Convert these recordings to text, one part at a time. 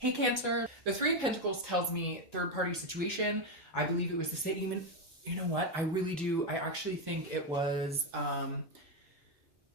Hey Cancer, the Three of Pentacles tells me third party situation. I believe it was the same. Even, you know what? I really do. I actually think it was.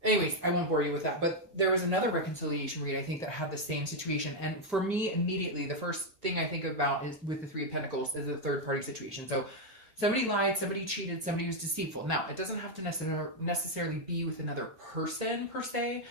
Anyways, I won't bore you with that. But there was another reconciliation read I think that had the same situation. And for me, immediately, the first thing I think about is with the Three of Pentacles is a third party situation. So somebody lied, somebody cheated, somebody was deceitful. Now, it doesn't have to necessarily be with another person per se,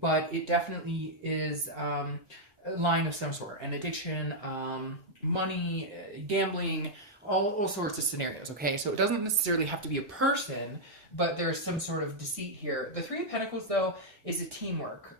but it definitely is a line of some sort, an addiction, money, gambling, all sorts of scenarios, okay? So it doesn't necessarily have to be a person, but there's some sort of deceit here. The Three of Pentacles, though, is a teamwork,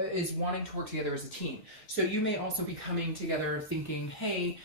is wanting to work together as a team. So you may also be coming together thinking, hey,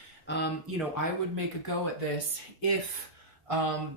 you know, I would make a go at this if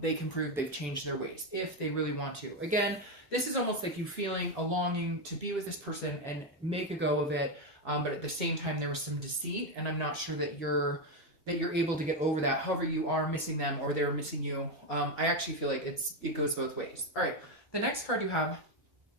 they can prove they've changed their ways, if they really want to. Again, this is almost like you feeling a longing to be with this person and make a go of it, but at the same time there was some deceit, and I'm not sure that you're able to get over that. However, you are missing them or they're missing you. I actually feel like it goes both ways. All right, the next card you have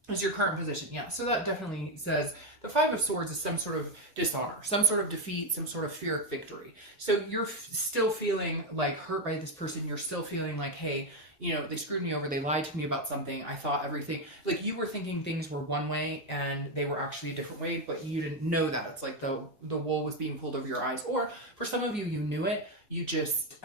is your current position. Yeah, so that definitely says the Five of Swords is some sort of dishonor, some sort of defeat, some sort of Pyrrhic victory. So you're still feeling like hurt by this person. You're still feeling like, hey, you know, they screwed me over. They lied to me about something. I thought everything, like you were thinking things were one way and they were actually a different way, but you didn't know that. It's like the wool was being pulled over your eyes. Or for some of you, you knew it. You just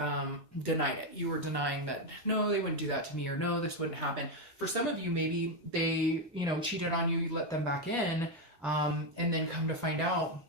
denied it. You were denying that, no, they wouldn't do that to me, or no, this wouldn't happen. For some of you, maybe they, you know, cheated on you, you let them back in, and then come to find out,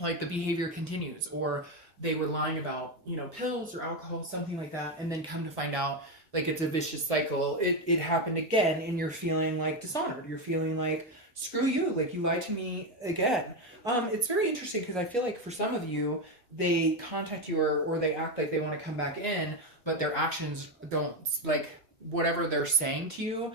like the behavior continues, or they were lying about, you know, pills or alcohol, something like that, and then come to find out, like it's a vicious cycle. It happened again, and you're feeling like dishonored. You're feeling like, screw you, like you lied to me again. It's very interesting because I feel like for some of you, they contact you or they act like they want to come back in, but their actions don't, like whatever they're saying to you,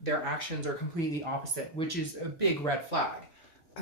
their actions are completely opposite, which is a big red flag.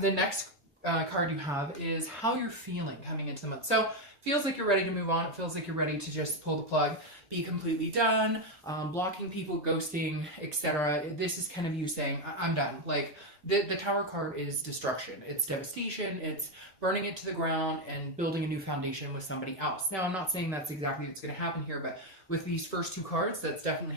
The next card you have is how you're feeling coming into the month. So feels like you're ready to move on. It feels like you're ready to just pull the plug, be completely done, blocking people, ghosting, etc. This is kind of you saying, I'm done. Like the Tower card is destruction. It's devastation. It's burning it to the ground and building a new foundation with somebody else. Now, I'm not saying that's exactly what's going to happen here, but with these first two cards, that's definitely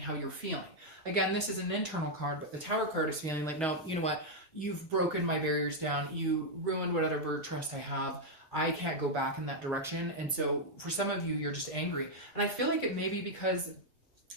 how you're feeling. Again, this is an internal card, but the Tower card is feeling like, no, you know what? You've broken my barriers down. You ruined whatever trust I have. I can't go back in that direction. And so for some of you, you're just angry. And I feel like it may be because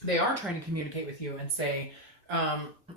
they are trying to communicate with you and say,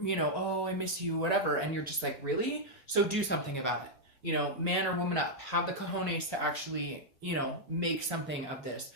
you know, oh, I miss you, whatever. And you're just like, really? So do something about it. You know, man or woman up, have the cojones to actually, you know, make something of this.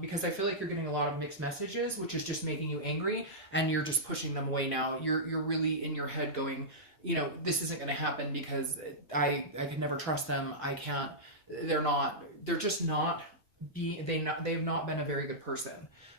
Because I feel like you're getting a lot of mixed messages, which is just making you angry, and you're just pushing them away now. You're really in your head going, you know, this isn't going to happen because I could never trust them. I can't, they're just not they've not been a very good person.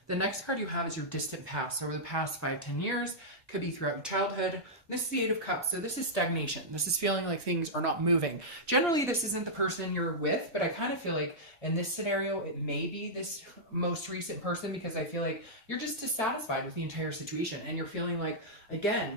The next card you have is your distant past. So over the past 5-10 years, could be throughout your childhood. This is the Eight of Cups. So this is stagnation. This is feeling like things are not moving. Generally, this isn't the person you're with, but I kind of feel like in this scenario, it may be this most recent person, because I feel like you're just dissatisfied with the entire situation. And you're feeling like, again,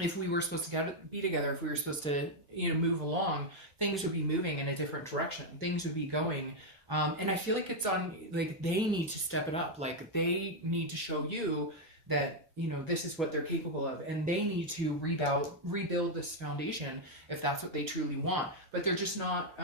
if we were supposed to be together, if we were supposed to, you know, move along, things would be moving in a different direction. Things would be going. And I feel like it's on, like, they need to step it up. Like, they need to show you that, you know, this is what they're capable of. And they need to rebuild this foundation if that's what they truly want. But they're just not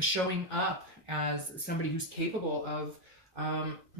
showing up as somebody who's capable of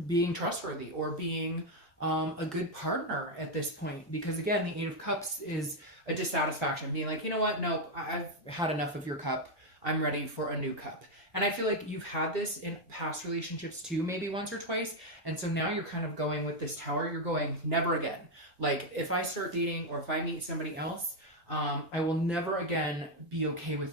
being trustworthy or being a good partner at this point. Because again, the Eight of Cups is a dissatisfaction, being like, you know what, no, I've had enough of your cup. I'm ready for a new cup. And I feel like you've had this in past relationships too, maybe once or twice. And so now you're kind of going with this Tower, you're going, never again. Like, if I start dating or if I meet somebody else, I will never again be okay with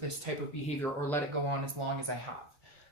this type of behavior or let it go on as long as I have.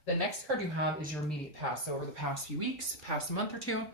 The next card you have is your immediate past. So over the past few weeks, past a month or two.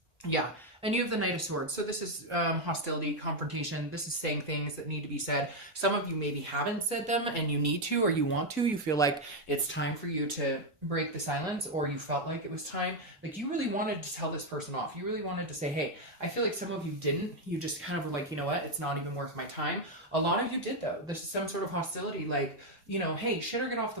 Yeah, and you have the Knight of Swords. So this is hostility, confrontation. This is saying things that need to be said. Some of you maybe haven't said them and you need to, or you want to. You feel like it's time for you to break the silence, or you felt like it was time. Like, you really wanted to tell this person off. You really wanted to say, hey, I feel like some of you didn't. You just kind of were like, you know what, it's not even worth my time. A lot of you did, though. There's some sort of hostility, like, you know, hey, shit or get off the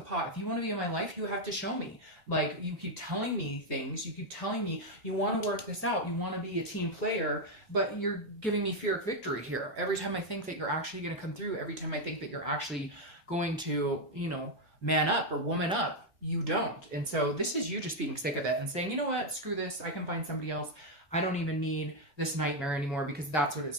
pot. If you want to be in my life, you have to show me. Like, you keep telling me things. You keep telling me you want to work this out. You want to be a team player, but you're giving me fear of victory here. Every time I think that you're actually going to come through, every time I think that you're actually going to, you know, man up or woman up, you don't. And so this is you just being sick of it and saying, you know what, screw this. I can find somebody else. I don't even need this nightmare anymore, because that's what it's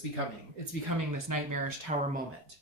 becoming. It's becoming this nightmarish tower moment.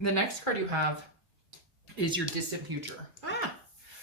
The next card you have is your distant future.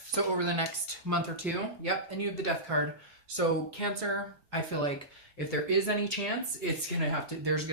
So over the next month or two, yep, and you have the Death card. So Cancer, I feel like if there is any chance, there's gonna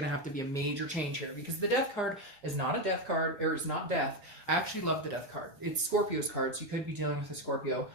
have to be a major change here, because the Death card is not a death card, or it's not death. I actually love the Death card. It's Scorpio's card, so you could be dealing with a Scorpio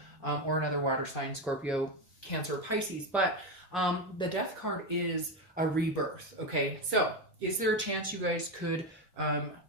or another water sign, Scorpio, Cancer, or Pisces. But the Death card is a rebirth. Okay, so is there a chance you guys could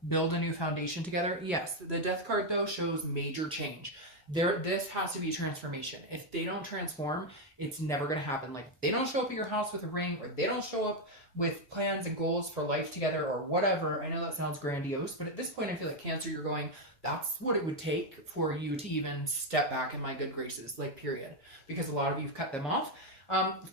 build a new foundation together? Yes. The Death card though shows major change. This has to be transformation. If they don't transform, it's never going to happen. Like, they don't show up at your house with a ring, or they don't show up with plans and goals for life together, or whatever. I know that sounds grandiose, but at this point I feel like Cancer, you're going, that's what it would take for you to even step back in my good graces, like, period. Because a lot of you've cut them off.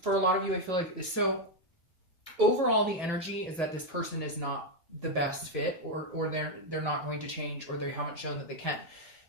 For a lot of you, I feel like, so overall the energy is that this person is not the best fit, or they're not going to change, or they haven't shown that they can.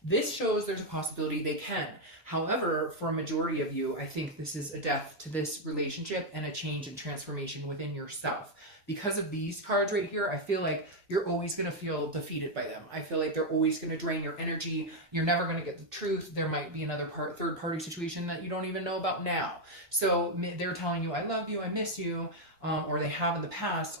This shows there's a possibility they can. However, for a majority of you, I think this is a death to this relationship and a change and transformation within yourself. Because of these cards right here, I feel like you're always going to feel defeated by them. I feel like they're always going to drain your energy. You're never going to get the truth. There might be another third party situation that you don't even know about now. So they're telling you, I love you, I miss you, or they have in the past,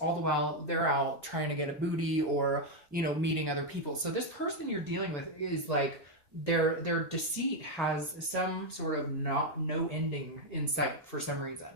all the while they're out trying to get a booty, or, you know, meeting other people. So this person you're dealing with is like, their deceit has some sort of no ending in sight for some reason.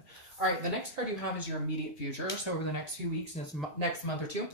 All right, the next card you have is your immediate future. So over the next few weeks, next month or two,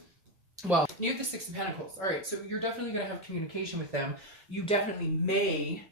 well, you have the Six of Pentacles. All right, so you're definitely going to have communication with them. You definitely may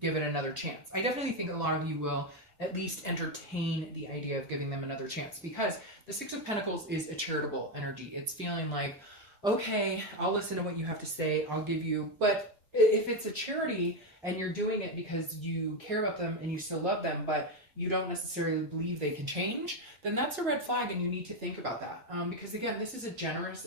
give it another chance. I definitely think a lot of you will at least entertain the idea of giving them another chance, because the Six of Pentacles is a charitable energy. It's feeling like, okay, I'll listen to what you have to say. I'll give you, but if it's a charity and you're doing it because you care about them and you still love them, but you don't necessarily believe they can change, then that's a red flag, and you need to think about that. Because again, this is a generous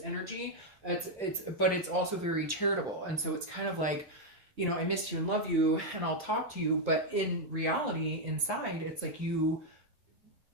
energy, but it's also very charitable. And so it's kind of like, you know, I miss you and love you and I'll talk to you, but in reality, inside, it's like you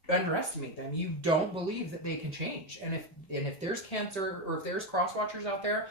underestimate them. You don't believe that they can change. And if there's Cancer, or if there's cross watchers out there,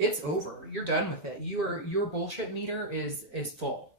it's over. You're done with it. Your bullshit meter is full.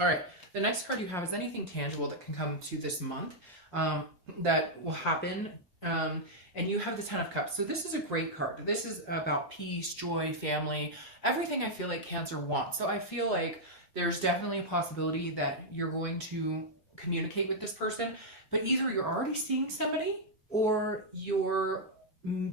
All right. The next card you have is anything tangible that can come to this month that will happen. And you have the Ten of Cups. So this is a great card. This is about peace, joy, family, everything I feel like Cancer wants. So I feel like there's definitely a possibility that you're going to communicate with this person, but either you're already seeing somebody, or you're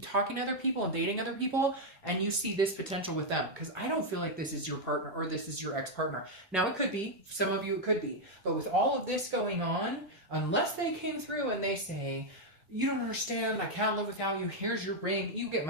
talking to other people and dating other people, and you see this potential with them, because I don't feel like this is your partner, or this is your ex-partner. Now it could be, some of you it could be, but with all of this going on, unless they came through and they say, you don't understand, I can't live without you, here's your ring, you get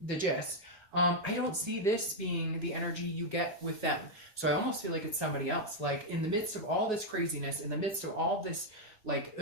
the gist. I don't see this being the energy you get with them. So I almost feel like it's somebody else. Like, in the midst of all this craziness, in the midst of all this, like,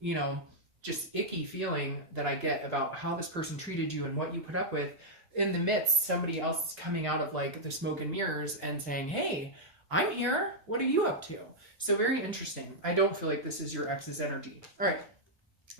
you know, just icky feeling that I get about how this person treated you and what you put up with, in the midst, somebody else is coming out of like the smoke and mirrors and saying, hey, I'm here, what are you up to? So very interesting. I don't feel like this is your ex's energy. All right.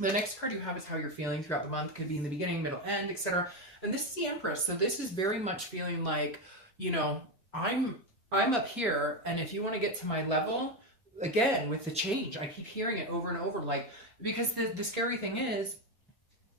The next card you have is how you're feeling throughout the month. Could be in the beginning, middle, end, etc. And this is the Empress. So this is very much feeling like, you know, I'm up here, and if you want to get to my level, again, with the change, I keep hearing it over and over, like, because the scary thing is,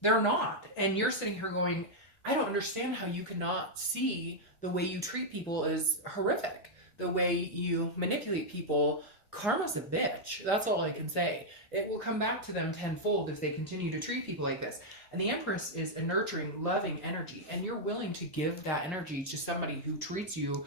they're not. And you're sitting here going, I don't understand how you cannot see the way you treat people is horrific. The way you manipulate people, karma's a bitch. That's all I can say. It will come back to them tenfold if they continue to treat people like this. And the Empress is a nurturing, loving energy. And you're willing to give that energy to somebody who treats you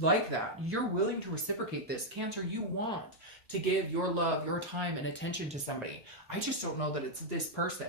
like that. You're willing to reciprocate this. Cancer, you want to give your love, your time, and attention to somebody. I just don't know that it's this person.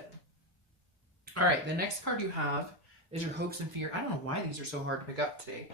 All right, the next card you have is your hopes and fear. I don't know why these are so hard to pick up today.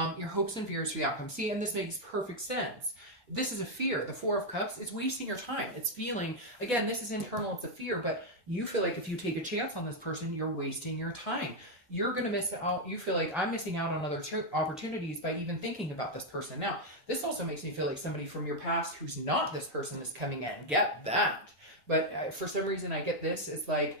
Your hopes and fears for the outcome. See, and this makes perfect sense. This is a fear. The Four of Cups is wasting your time. It's feeling, again, this is internal, it's a fear, but you feel like if you take a chance on this person, you're wasting your time. You're going to miss out. You feel like I'm missing out on other opportunities by even thinking about this person. Now, this also makes me feel like somebody from your past who's not this person is coming in. Get that. But for some reason, I get this. It's like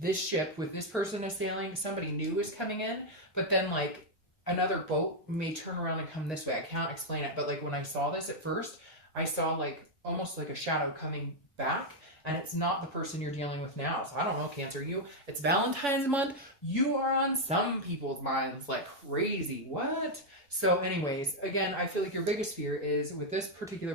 this ship with this person is sailing, somebody new is coming in, but then like another boat may turn around and come this way. I can't explain it, but like when I saw this at first, I saw like almost like a shadow coming back, and it's not the person you're dealing with now. So I don't know, Cancer, it's Valentine's month. You are on some people's minds like crazy. What? So anyways, again, I feel like your biggest fear is with this particular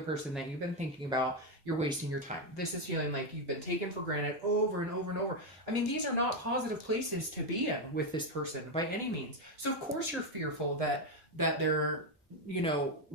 person that you've been thinking about, you're wasting your time. This is feeling like you've been taken for granted over and over and over. I mean, these are not positive places to be in with this person by any means. So of course you're fearful that they're,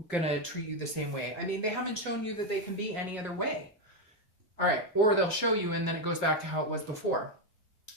gonna treat you the same way. I mean, they haven't shown you that they can be any other way. All right, or they'll show you and then it goes back to how it was before.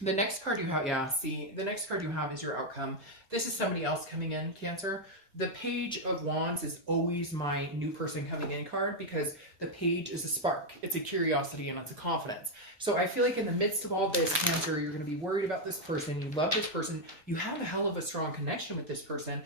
The next card you have, the next card you have is your outcome. This is somebody else coming in, Cancer. The Page of Wands is always my new person coming in card because the page is a spark. It's a curiosity and it's a confidence. So I feel like in the midst of all this, Cancer, you're going to be worried about this person. You love this person. You have a hell of a strong connection with this person.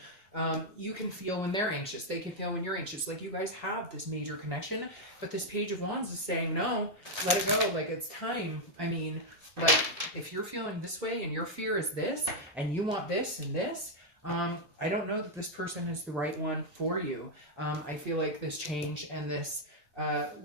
You can feel when they're anxious. They can feel when you're anxious. Like you guys have this major connection, but this Page of Wands is saying, no, let it go. Like it's time. I mean, like if you're feeling this way and your fear is this and you want this and this, I don't know that this person is the right one for you. I feel like this change and this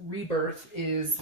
rebirth is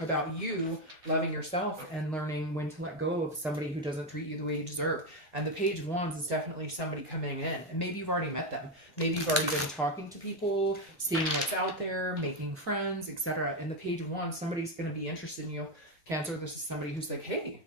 about you loving yourself and learning when to let go of somebody who doesn't treat you the way you deserve. And the Page of Wands is definitely somebody coming in. And maybe you've already met them. Maybe you've already been talking to people, seeing what's out there, making friends, etc. And the Page of Wands, somebody's going to be interested in you. Cancer, this is somebody who's like, hey,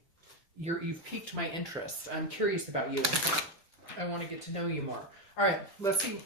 you've piqued my interest. I'm curious about you. I want to get to know you more. All right, let's see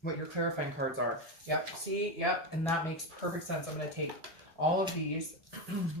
what your clarifying cards are. Yep, see, yep, and that makes perfect sense. I'm going to take all of these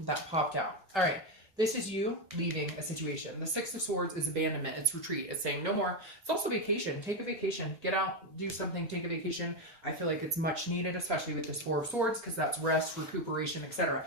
that popped out. All right, this is you leaving a situation. The Six of Swords is abandonment. It's retreat. It's saying no more. It's also vacation. Take a vacation. Get out, do something, take a vacation. I feel like it's much needed, especially with this Four of Swords, because that's rest, recuperation, etc.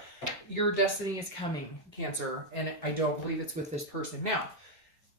Your destiny is coming, Cancer, and I don't believe it's with this person. Now,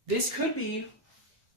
this could be,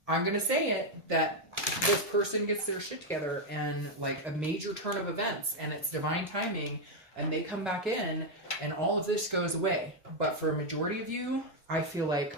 I'm going to say it, that this person gets their shit together and like a major turn of events and it's divine timing and they come back in and all of this goes away. But for a majority of you, I feel like,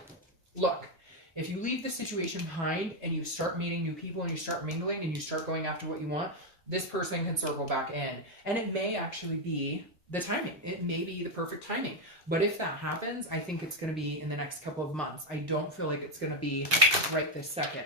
look, if you leave the situation behind and you start meeting new people and you start mingling and you start going after what you want, this person can circle back in. And it may actually be the timing. It may be the perfect timing. But if that happens, I think it's going to be in the next couple of months. I don't feel like it's going to be right this second.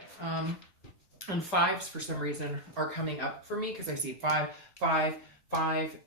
And fives, for some reason, are coming up for me because I see 5, 5, 5,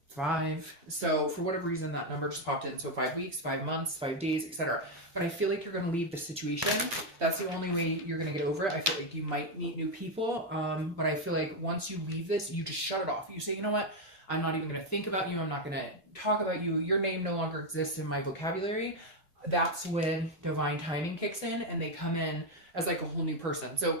5. So for whatever reason, that number just popped in. So 5 weeks, 5 months, 5 days, etc. But I feel like you're going to leave the situation. That's the only way you're going to get over it. I feel like you might meet new people. But I feel like once you leave this, you just shut it off. You say, you know what? I'm not even going to think about you. I'm not going to talk about you. Your name no longer exists in my vocabulary. That's when divine timing kicks in and they come in as like a whole new person. So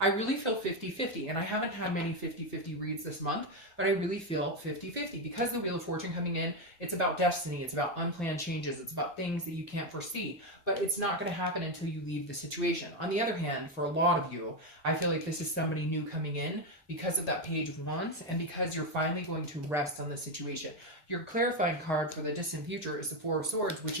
I really feel 50-50, and I haven't had many 50-50 reads this month, but I really feel 50-50 because the Wheel of Fortune coming in, it's about destiny, it's about unplanned changes, it's about things that you can't foresee, but it's not going to happen until you leave the situation. On the other hand, for a lot of you, I feel like this is somebody new coming in because of that Page of Wands and because you're finally going to rest on the situation. Your clarifying card for the distant future is the Four of Swords, which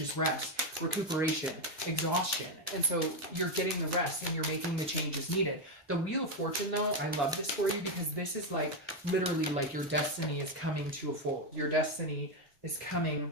is rest, recuperation, exhaustion. And so you're getting the rest and you're making the changes needed. The Wheel of Fortune, though, I love this for you because this is like literally like your destiny is coming to a full. Your destiny is coming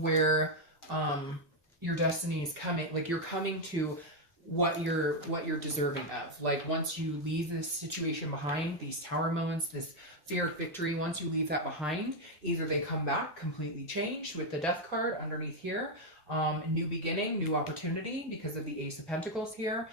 where your destiny is coming, like you're coming to what you're deserving of. Like once you leave this situation behind, these tower moments, this fear of victory, once you leave that behind, either they come back completely changed with the Death card underneath here, new beginning, new opportunity because of the Ace of Pentacles here,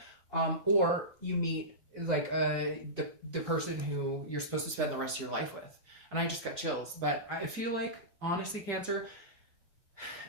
or you meet like the person who you're supposed to spend the rest of your life with. And I just got chills. But I feel like, honestly, Cancer,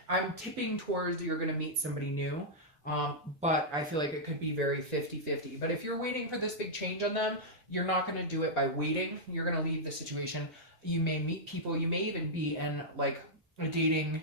I'm tipping towards you're going to meet somebody new. But I feel like it could be very 50-50. But if you're waiting for this big change on them, you're not going to do it by waiting. You're going to leave the situation. You may meet people. You may even be in like dating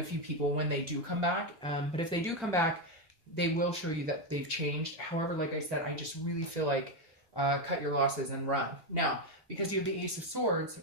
a few people when they do come back. But if they do come back, they will show you that they've changed. However, like I said, I just really feel like cut your losses and run. Now, because you have the Ace of Swords,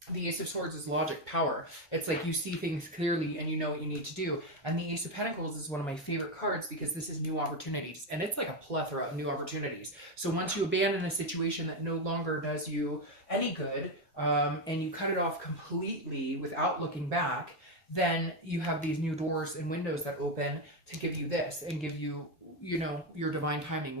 the Ace of Swords is logic, power. It's like you see things clearly and you know what you need to do. And the Ace of Pentacles is one of my favorite cards because this is new opportunities. And it's like a plethora of new opportunities. So once you abandon a situation that no longer does you any good, and you cut it off completely without looking back, then you have these new doors and windows that open to give you this and give you, you know, your divine timing,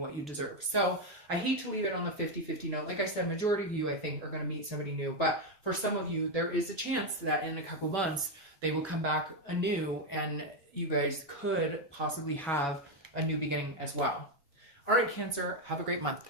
what you deserve. So I hate to leave it on the 50-50 note. Like I said, majority of you, I think, are going to meet somebody new. But for some of you, there is a chance that in a couple months, they will come back anew and you guys could possibly have a new beginning as well. All right, Cancer, have a great month.